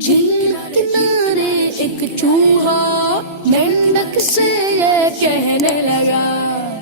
جھیل کنارے ایک چوہا مینڈک سے یہ کہنے لگا،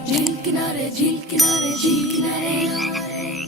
جھیل کنارے جھیل کنارے جھیل کنارے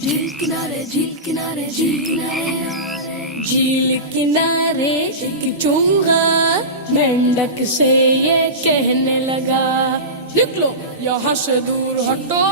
جھیل کنارے جھیل کنارے جھیل کنارے جھیل کنارے ایک چوہا مینڈک سے یہ کہنے لگا، نکلو یہاں سے دور ہٹو،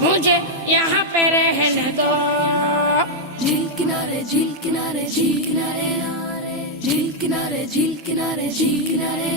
مجھے یہاں پہ رہنے دو۔ جھیل کنارے جھیل کنارے جھیل کنارے جھیل کنارے جھیل کنارے جھیل کنارے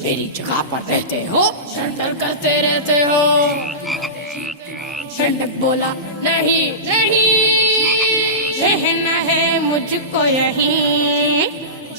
میری جگہ پر رہتے ہو، سرندر کرتے رہتے ہو۔ مینڈک بولا، نہیں نہیں، رہنا ہے مجھ کو یہیں،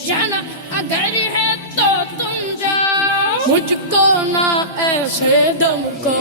جانا اگر ہے تو تم جاؤ، مجھ کو نہ ایسے دم کو۔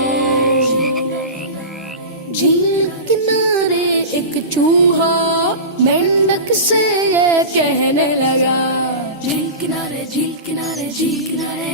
جھیل کنارے ایک چوہا مینڈک سے یہ کہنے لگا، جھیل کنارے جھیل کنارے جھیل کنارے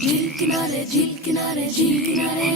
جھیل کنارے جھیل کنارے جھیل کنارے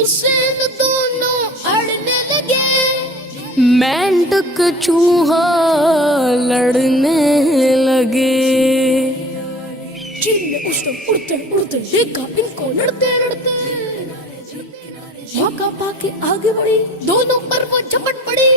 اسے دونوں اڑنے لگے، مینڈک چوہا لڑنے لگے۔ جھیل میں اس نے اڑتے اڑتے دیکھا ان کو لڑتے لڑتے، موقع پا کے آگے بڑھی، دونوں پر وہ جھپٹ پڑی۔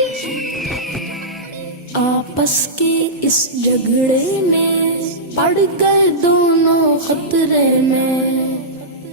آپس کے اس جھگڑے میں پڑ گئے دونوں خطرے میں۔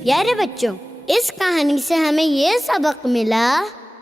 پیارے بچوں، اس کہانی سے ہمیں یہ سبق ملا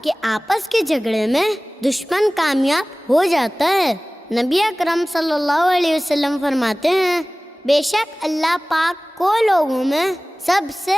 کہ آپس کے جھگڑے میں دشمن کامیاب ہو جاتا ہے۔ نبی اکرم صلی اللہ علیہ وسلم فرماتے ہیں، بے شک اللہ پاک کو لوگوں میں سب سے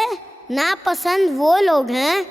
ناپسند وہ لوگ ہیں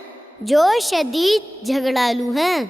جو شدید جھگڑالو ہیں۔